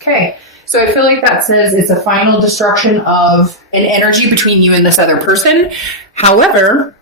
Okay. So I feel like that says it's a final destruction of an energy between you and this other person. However,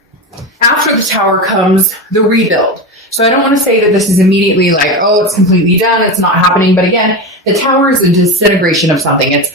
after the Tower comes the rebuild. So I don't want to say that this is immediately like, oh, it's completely done, it's not happening. But again, the Tower is a disintegration of something. It's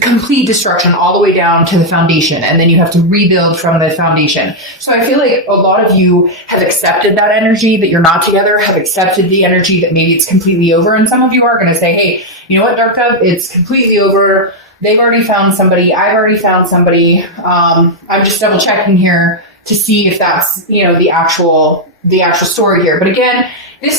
complete destruction all the way down to the foundation. And then you have to rebuild from the foundation. So I feel like a lot of you have accepted that energy that you're not together, have accepted the energy that maybe it's completely over. And some of you are going to say, hey, you know what, Dark Dove, it's completely over. They've already found somebody. I've already found somebody. I'm just double checking here to see if that's, you know, the actual story here. But again, this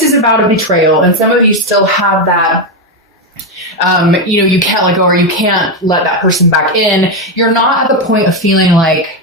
is about a betrayal. And some of you still have that, you know, you can't let go, or you can't let that person back in. You're not at the point of feeling like,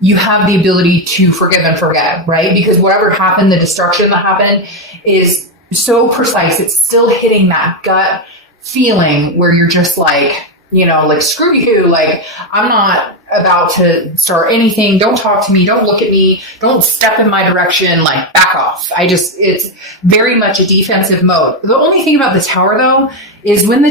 you have the ability to forgive and forget, right? Because whatever happened, the destruction that happened is so precise. It's still hitting that gut feeling where you're just like, you know, like, screw you. Like, I'm not about to start anything. Don't talk to me. Don't look at me. Don't step in my direction. Like, back off. It's very much a defensive mode. The only thing about the Tower, though, is when the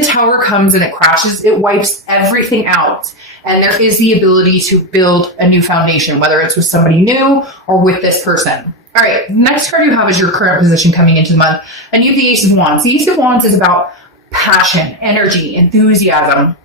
Tower comes and it crashes, it wipes everything out. And there is the ability to build a new foundation, whether it's with somebody new or with this person. All right. Next card you have is your current position coming into the month. And you have the Ace of Wands. The Ace of Wands is about passion, energy, enthusiasm.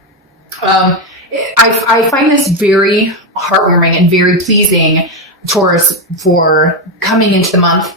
I find this very heartwarming and very pleasing, Taurus, for coming into the month,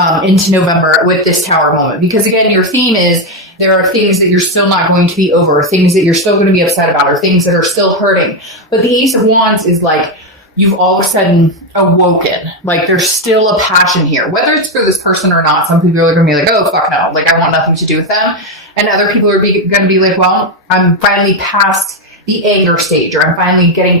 into November with this Tower moment. Because again, your theme is there are things that you're still not going to be over, things that you're still going to be upset about, or things that are still hurting. But the Ace of Wands is like, you've all of a sudden awoken. Like, there's still a passion here, whether it's for this person or not. Some people are going to be like, oh, fuck no. Like, I want nothing to do with them. And other people are going to be like, well, I'm finally past the anger stage, or I'm finally getting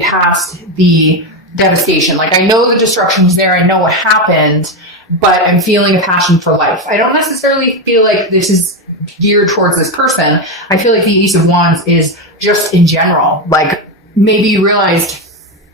past the devastation. Like, I know the destruction was there. I know what happened, but I'm feeling a passion for life. I don't necessarily feel like this is geared towards this person. I feel like the Ace of Wands is just in general. Like, maybe you realized,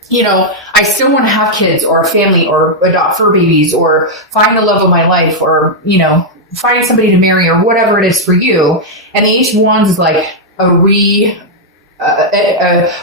you know, I still want to have kids or a family or adopt fur babies or find the love of my life, or, you know, find somebody to marry, or whatever it is for you. And the Ace of Wands is like a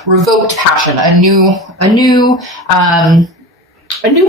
revoked passion, a new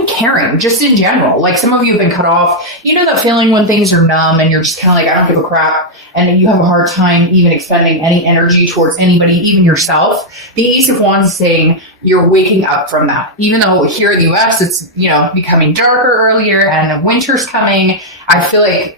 caring, just in general. Like, some of you have been cut off. You know that feeling when things are numb and you're just kind of like, I don't give a crap. And you have a hard time even expending any energy towards anybody, even yourself. The Ace of Wands is saying you're waking up from that. Even though here in the US, it's, you know, becoming darker earlier and winter's coming. I feel like,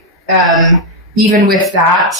even with that,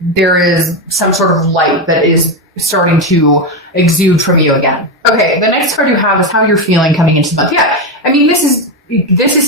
there is some sort of light that is starting to exude from you again. Okay, the next card you have is how you're feeling coming into the month. Yeah, I mean, this is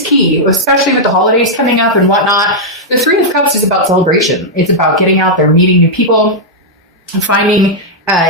key, especially with the holidays coming up and whatnot. The Three of Cups is about celebration. It's about getting out there, meeting new people, finding,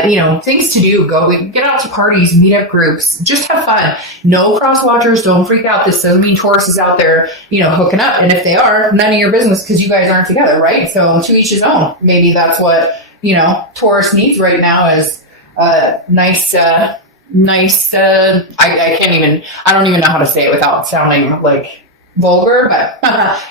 you know, things to do. Get out to parties, meet up groups, just have fun. No cross watchers, don't freak out. This doesn't mean Taurus is out there, you know, hooking up. And if they are, none of your business, because you guys aren't together, right? So to each his own. Maybe that's what, you know, Taurus needs right now is nice, I don't even know how to say it without sounding like vulgar, but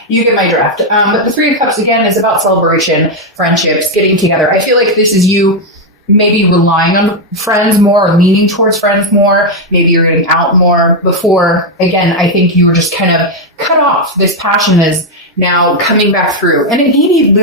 you get my draft. But the Three of Cups, again, is about celebration, friendships, getting together. I feel like this is you maybe relying on friends more, or leaning towards friends more. Maybe you're getting out more. Before, again, I think you were just kind of cut off. This passion is now coming back through. And it may be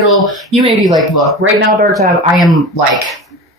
you may be like, look, right now, Dark Dove, I am like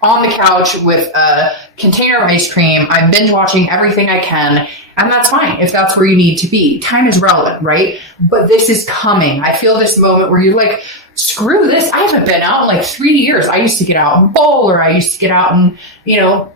on the couch with a container of ice cream. I'm binge watching everything I can. And that's fine if that's where you need to be. Time is relevant, right? But this is coming. I feel this moment where you're like, screw this. I haven't been out in like 3 years. I used to get out and bowl, or I used to get out and, you know,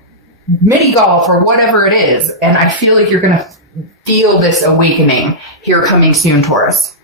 mini golf or whatever it is. And I feel like you're going to feel this awakening here coming soon, Taurus.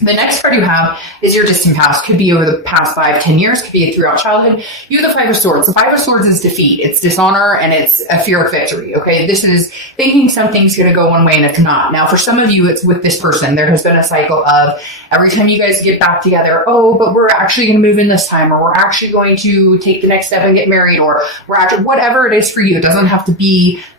The next card you have is your distant past. Could be over the past 5-10 years, could be throughout childhood. You have the Five of Swords. The Five of Swords is defeat. It's dishonor, and it's a fear of victory. Okay. This is thinking something's going to go one way and it's not. Now, for some of you, it's with this person. There has been a cycle of every time you guys get back together, oh, but we're actually going to move in this time, or we're actually going to take the next step and get married, or we're actually, whatever it is for you. It doesn't have to be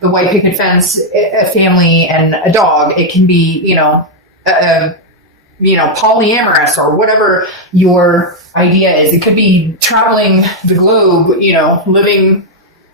the white picket fence, a family, and a dog. It can be, you know, polyamorous or whatever your idea is. It could be traveling the globe, living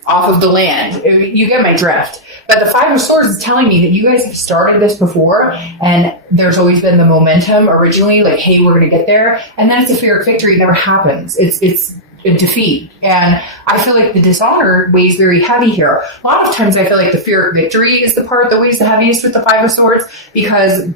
off of the land. You get my drift. But the Five of Swords is telling me that you guys have started this before, and there's always been the momentum originally, like, hey, we're going to get there. And then it's a Pyrrhic victory. It never happens. It's a defeat. And I feel like the dishonor weighs very heavy here. A lot of times I feel like the Pyrrhic victory is the part that weighs the heaviest with the Five of Swords, because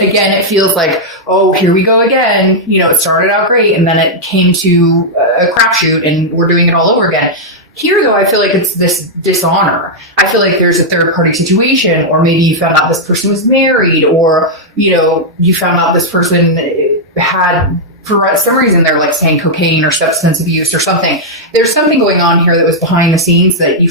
again, it feels like, oh, here we go again. It started out great, and then it came to a crapshoot, and we're doing it all over again. Here, though, I feel like it's this dishonor. I feel like there's a third-party situation, or maybe you found out this person was married, or, you found out this person had, for some reason, they're like saying cocaine or substance abuse or something. There's something going on here that was behind the scenes that you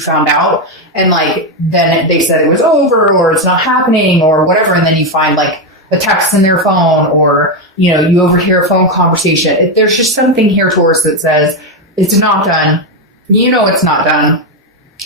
found out, and like then they said it was over, or it's not happening, or whatever, and then you find like a text in their phone, or, you overhear a phone conversation. There's just something here, Taurus, that says it's not done. It's not done.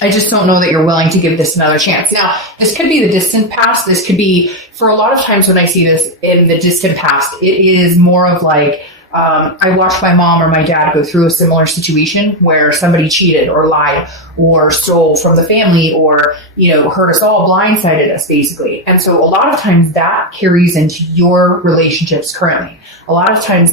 I just don't know that you're willing to give this another chance. Now, this could be the distant past. This could be, for a lot of times when I see this in the distant past, it is more of like, I watched my mom or my dad go through a similar situation where somebody cheated or lied or stole from the family, or, hurt us all, blindsided us, basically. And so a lot of times that carries into your relationships currently. A lot of times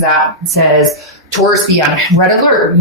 that says, Taurus, be on red alert.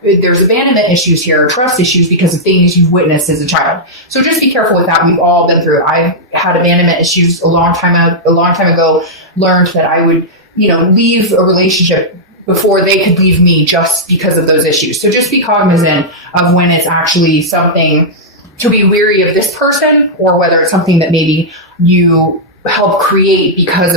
There's abandonment issues here, trust issues, because of things you've witnessed as a child. So just be careful with that. We've all been through it. I had abandonment issues a long time ago, learned that I would, leave a relationship before they could leave me just because of those issues. So just be cognizant of when it's actually something to be weary of this person, or whether it's something that maybe you help create because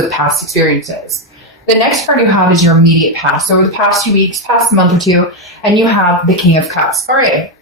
of past experiences. The next card you have is your immediate past. So over the past 2 weeks, past month or two, and you have the King of Cups. All right.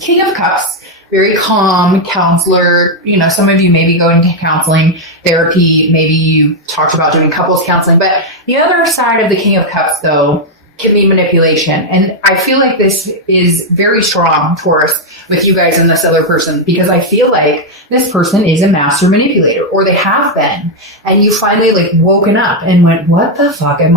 King of Cups, very calm counselor. Some of you may be going to counseling, therapy. Maybe you talked about doing couples counseling. But the other side of the King of Cups, though, can be manipulation. And I feel like this is very strong, Taurus, with you guys and this other person, because I feel like this person is a master manipulator, or they have been. And you finally woken up and went, what the fuck am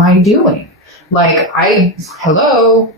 I doing? Hello,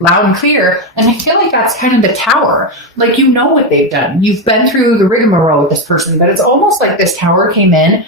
loud and clear. And I feel like that's kind of the Tower. You know what they've done. You've been through the rigmarole with this person, but it's almost like this Tower came in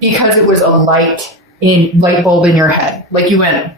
because it was a light bulb in your head. You went,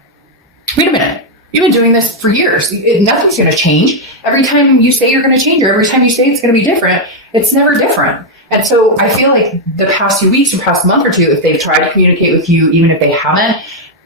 wait a minute, you've been doing this for years. Nothing's going to change. Every time you say you're going to change, or every time you say it's going to be different, it's never different. And so I feel like the past 2 weeks or past month or two, if they've tried to communicate with you, even if they haven't,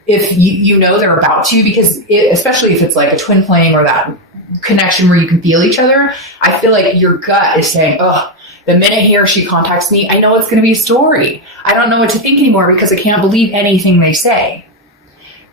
if they're about to, because especially if it's like a twin flame or that connection where you can feel each other, I feel like your gut is saying, oh, the minute he or she contacts me, I know it's going to be a story. I don't know what to think anymore because I can't believe anything they say.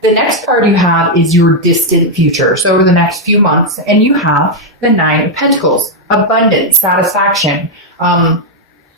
The next card you have is your distant future. So over the next few months, and you have the Nine of Pentacles, abundance, satisfaction,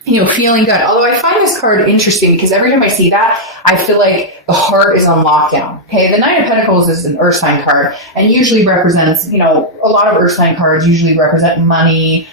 feeling good. Although I find this card interesting because every time I see that, I feel like the heart is on lockdown. Okay, the Nine of Pentacles is an earth sign card and usually represents, a lot of earth sign cards usually represent money,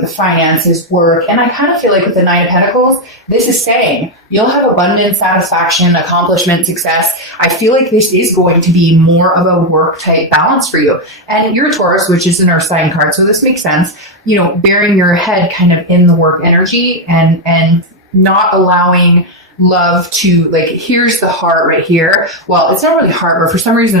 finances, work. And I kind of feel like with the Nine of Pentacles, this is saying you'll have abundance, satisfaction, accomplishment, success. I feel like this is going to be more of a work type balance for you. And you're a Taurus, which is an earth sign card. So this makes sense, bearing your head kind of in the work energy and not allowing love to, here's the heart right here. Well, it's not really heart, but for some reason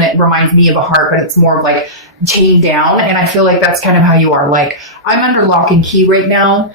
it reminds me of a heart, but it's more of chained down. And I feel like that's kind of how you are. I'm under lock and key right now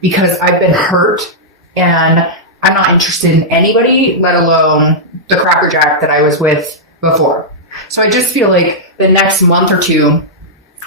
because I've been hurt and I'm not interested in anybody, let alone the crackerjack that I was with before. So I just feel like the next month or two,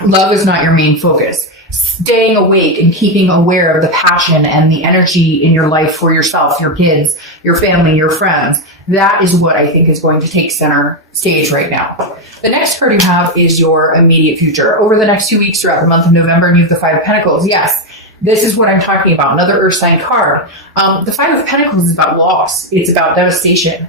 love is not your main focus. Staying awake and keeping aware of the passion and the energy in your life for yourself, your kids, your family, your friends. That is what I think is going to take center stage right now. The next card you have is your immediate future. Over the next 2 weeks throughout the month of November, and you have the Five of Pentacles. Yes, this is what I'm talking about. Another earth sign card. The Five of Pentacles is about loss. It's about devastation.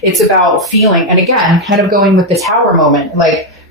It's about feeling. And again, kind of going with the Tower moment,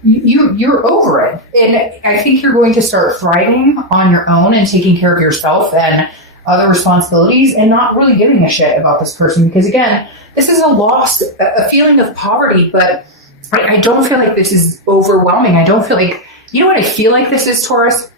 you're over it. And I think you're going to start thriving on your own and taking care of yourself. And other responsibilities and not really giving a shit about this person. Because again, this is a feeling of poverty, but I don't feel like this is overwhelming. I don't feel like, you know what I feel like this is, Taurus?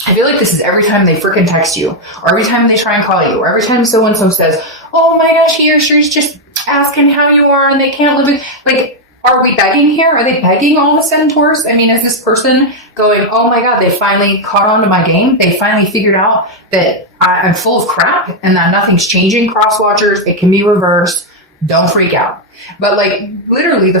I feel like this is every time they freaking text you, or every time they try and call you, or every time so-and-so says, oh my gosh, he or she's just asking how you are and they can't live it. Like, are we begging here? Are they begging all of a sudden, Taurus? I mean, is this person going, oh my God, they finally caught on to my game. They finally figured out that I'm full of crap and that nothing's changing. Cross watchers, it can be reversed. Don't freak out. But like literally the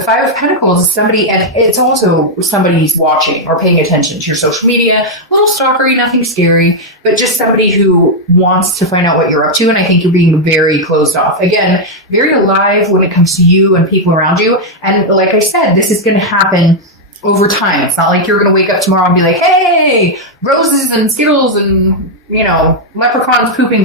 Five of Pentacles is somebody, and it's also somebody who's watching or paying attention to your social media, a little stalkery, nothing scary, but just somebody who wants to find out what you're up to. And I think you're being very closed off. Again, very alive when it comes to you and people around you. And like I said, this is going to happen over time. It's not like you're going to wake up tomorrow and be like, hey, roses and Skittles and, you know, leprechauns pooping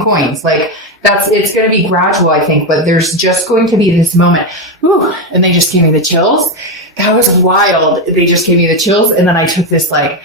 coins. Like it's going to be gradual, I think, but there's just going to be this moment. Ooh, and they just gave me the chills. That was wild. They just gave me the chills. And then I took this, like,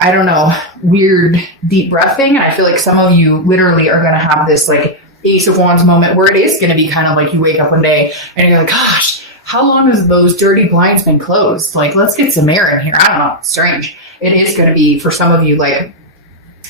I don't know, weird deep breath thing. And I feel like some of you literally are going to have this like Ace of Wands moment where it is going to be kind of like you wake up one day and you're like, gosh, how long has those dirty blinds been closed? Like, let's get some air in here. I don't know. It's strange. It is going to be, for some of you, like,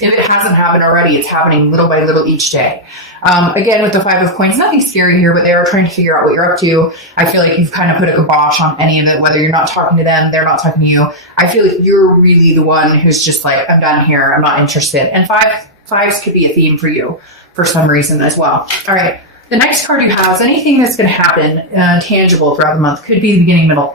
if it hasn't happened already, it's happening little by little each day. Again, with the Five of Coins, nothing scary here, but they are trying to figure out what you're up to. I feel like you've kind of put a kibosh on any of it, whether you're not talking to them, they're not talking to you. I feel like you're really the one who's just like, I'm done here. I'm not interested. And fives could be a theme for you for some reason as well. All right. The next card you have is anything that's going to happen tangible throughout the month. Could be the beginning, middle,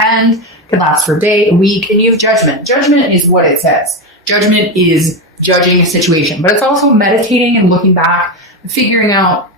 end. Could last for a day, a week. And you have Judgment. Judgment is what it says. Judgment is judging a situation. But it's also meditating and looking back, figuring out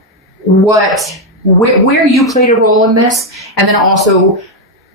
where you played a role in this. And then also,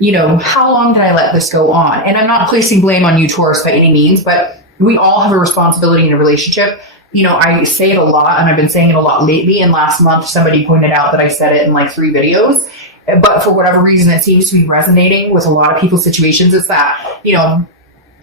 you know, how long did I let this go on? And I'm not placing blame on you, Taurus, by any means. But we all have a responsibility in a relationship. You know, I say it a lot, and I've been saying it a lot lately. And last month, somebody pointed out that I said it in like 3 videos. But for whatever reason, it seems to be resonating with a lot of people's situations. It's that, you know,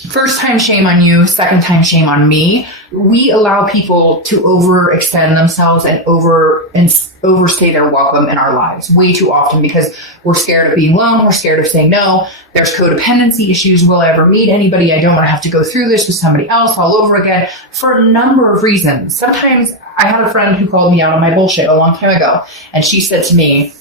first time shame on you, second time shame on me. We allow people to overextend themselves and overstay their welcome in our lives way too often because we're scared of being alone. We're scared of saying no. There's codependency issues. Will I ever meet anybody? I don't want to have to go through this with somebody else all over again for a number of reasons. Sometimes I had a friend who called me out on my bullshit a long time ago. And she said to me,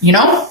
you know,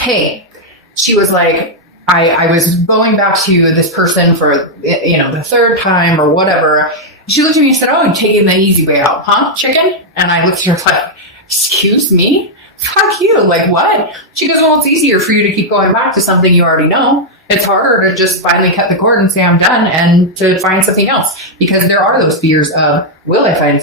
hey, she was like, I was going back to this person for, you know, the 3rd time or whatever. She looked at me and said, oh, you're taking the easy way out, huh, chicken? And I looked at her like, excuse me? Fuck you. Like, what? She goes, well, it's easier for you to keep going back to something you already know. It's harder to just finally cut the cord and say I'm done and to find something else. Because there are those fears of, will I find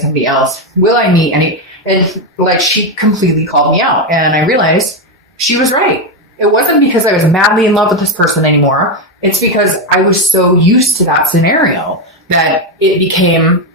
somebody else? Will I meet any? And like, she completely called me out. And I realized she was right. It wasn't because I was madly in love with this person anymore. It's because I was so used to that scenario that it became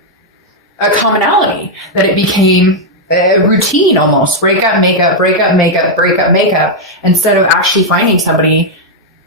a commonality, that it became a routine almost. Break up, make up, break up, make up, break up, make up, instead of actually finding somebody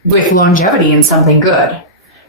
with longevity and something good.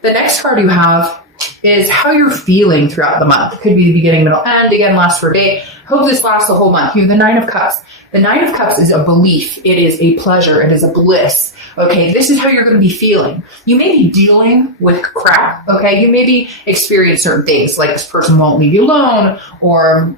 The next card you have is how you're feeling throughout the month. It could be the beginning, middle, end. Again, last for a day. Hope this lasts the whole month. You have the 9 of Cups. The 9 of Cups is a belief. It is a pleasure. It is a bliss. Okay, this is how you're going to be feeling. You may be dealing with crap. Okay, you may be experiencing certain things like this person won't leave you alone, or,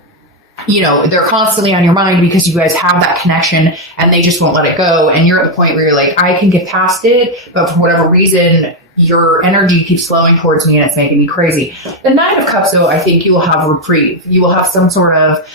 you know, they're constantly on your mind because you guys have that connection and they just won't let it go. And you're at the point where you're like, I can get past it, but for whatever reason, your energy keeps flowing towards me and it's making me crazy. The 9 of Cups, though, I think you will have reprieve. You will have some sort of,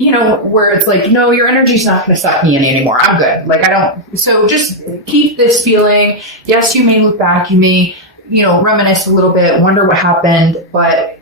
you know, where it's like, no, your energy's not going to suck me in anymore. I'm good. Like, I don't. So just keep this feeling. Yes, you may look back. You may, you know, reminisce a little bit, wonder what happened, but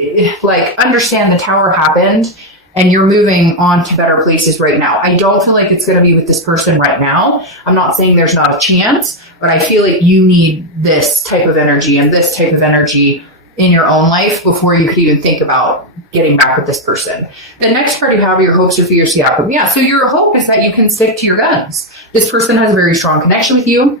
like, understand the Tower happened and you're moving on to better places right now. I don't feel like it's going to be with this person right now. I'm not saying there's not a chance, but I feel like you need this type of energy and this type of energy in your own life before you could even think about getting back with this person. The next part you have, your hopes or fears. Yeah, so your hope is that you can stick to your guns. This person has a very strong connection with you.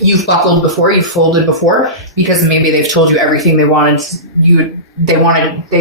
you've buckled before, you've folded before, because maybe they've told you everything they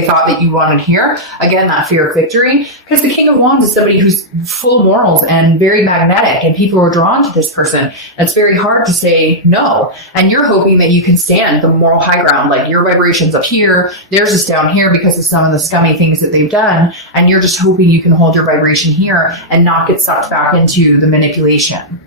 thought that you wanted here. Again, that fear of victory, because the King of Wands is somebody who's full of morals and very magnetic, and people are drawn to this person. It's very hard to say no. And you're hoping that you can stand the moral high ground. Like, your vibration's up here, theirs is down here because of some of the scummy things that they've done. And you're just hoping you can hold your vibration here and not get sucked back into the manipulation.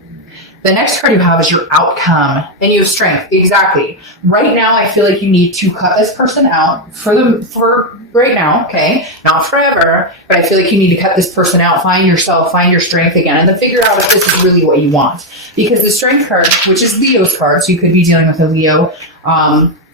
The next card you have is your outcome, and you have strength. Exactly. Right now, I feel like you need to cut this person out for right now, okay? Not forever, but I feel like you need to cut this person out, find yourself, find your strength again, and then figure out if this is really what you want. Because the strength card, which is Leo's card, so you could be dealing with a Leo,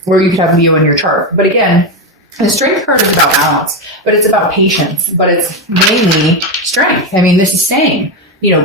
or you could have Leo in your chart. But again, the strength card is about balance, but it's about patience, but it's mainly strength. I mean, this is saying,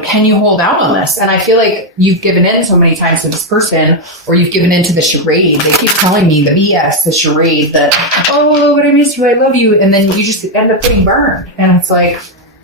can you hold out on this? And I feel like you've given in so many times to this person, or you've given in to the charade. They keep telling me the BS, the charade, that, oh, but I miss you, I love you. And then you just end up getting burned. And it's like,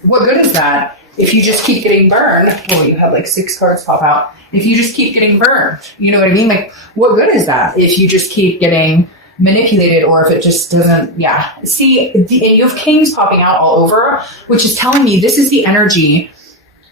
what good is that if you just keep getting burned? Well, you have like 6 cards pop out. If you just keep getting burned, you know what I mean? Like, what good is that if you just keep getting manipulated, or if it just doesn't, See, and you have kings popping out all over, which is telling me this is the energy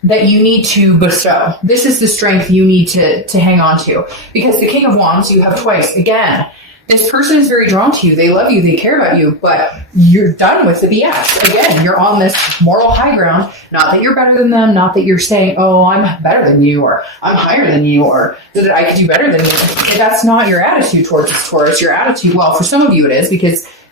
that you need to bestow. This is the strength you need to hang on to. Because the King of Wands, you have twice. Again, this person is very drawn to you. They love you. They care about you. But you're done with the BS. Again, you're on this moral high ground. Not that you're better than them. Not that you're saying, oh, I'm better than you, or I'm higher than you, or that I could do better than you. That's not your attitude towards this Taurus. Your attitude, well, for some of you it is, because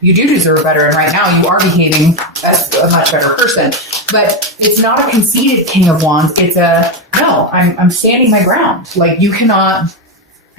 you do deserve better, and right now you are behaving as a much better person. But it's not a conceited King of Wands. It's no, I'm standing my ground. Like, you cannot,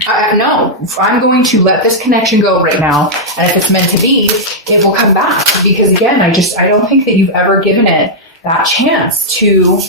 no, I'm going to let this connection go right now. And if it's meant to be, it will come back. Because again, I don't think that you've ever given it that chance to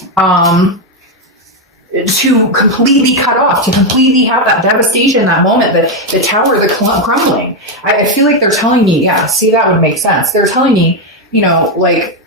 completely cut off, to completely have that devastation, that moment, the tower, the crumbling. I feel like they're telling me, that would make sense. They're telling me, like,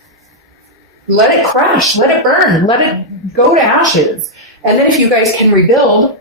let it crash, let it burn, let it go to ashes. And then if you guys can rebuild,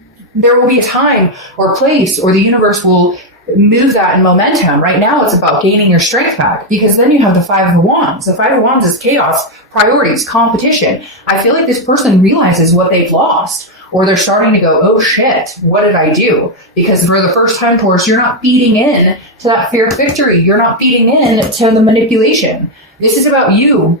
there will be a time or place, or the universe will move that in momentum. Right now, it's about gaining your strength back, because then you have the 5 of Wands. The 5 of Wands is chaos, priorities, competition. I feel like this person realizes what they've lost, or they're starting to go, oh shit, what did I do? Because for the first time, Taurus, you're not feeding in to that fear of victory. You're not feeding in to the manipulation. This is about you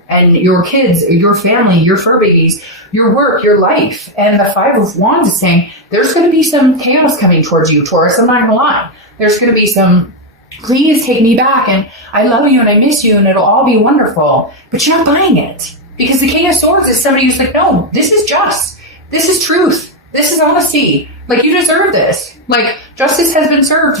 and your kids, your family, your fur babies, your work, your life. And the 5 of Wands is saying there's going to be some chaos coming towards you, Taurus. I'm not going to lie. There's going to be some, please take me back, and I love you and I miss you and it'll all be wonderful. But you're not buying it, because the King of Swords is somebody who's like, no, this is just. This is truth. This is honesty. Like, you deserve this. Like, justice has been served,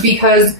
because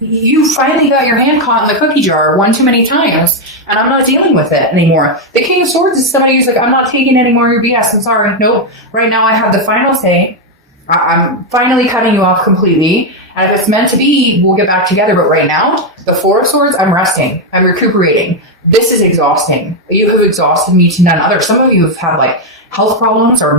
you finally got your hand caught in the cookie jar one too many times, and I'm not dealing with it anymore. The King of Swords is somebody who's like, I'm not taking any more of your BS. I'm sorry. Nope. Right now I have the final say. I'm finally cutting you off completely. And if it's meant to be, we'll get back together. But right now, the 4 of Swords, I'm resting. I'm recuperating. This is exhausting. You have exhausted me to none other. Some of you have had like health problems, or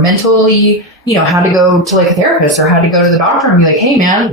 mentally, had to go to like a therapist, or had to go to the doctor and be like, hey man,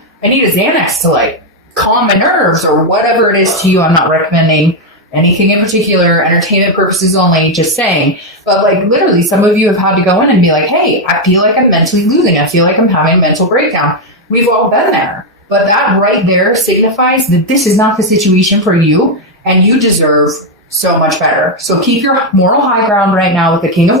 I need a Xanax to like calm my nerves, or whatever it is to you. I'm not recommending anything in particular, entertainment purposes only, just saying. But like, literally, some of you have had to go in and be like, hey, I feel like I'm mentally losing. I feel like I'm having a mental breakdown. We've all been there. But that right there signifies that this is not the situation for you, and you deserve so much better. So keep your moral high ground right now with the King of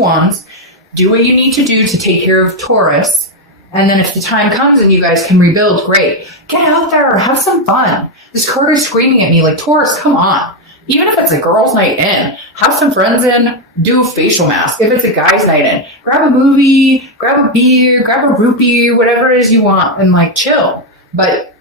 Wands. Do what you need to do to take care of Taurus. And then if the time comes and you guys can rebuild, great. Get out there, have some fun. This card is screaming at me like, Taurus, come on. Even if it's a girls' night in, have some friends in, do a facial mask. If it's a guy's night in, grab a movie, grab a beer, grab a root beer, whatever it is you want, and like chill. But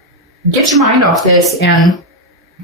get your mind off this and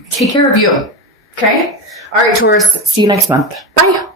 take care of you. Okay? All right, Taurus, see you next month. Bye.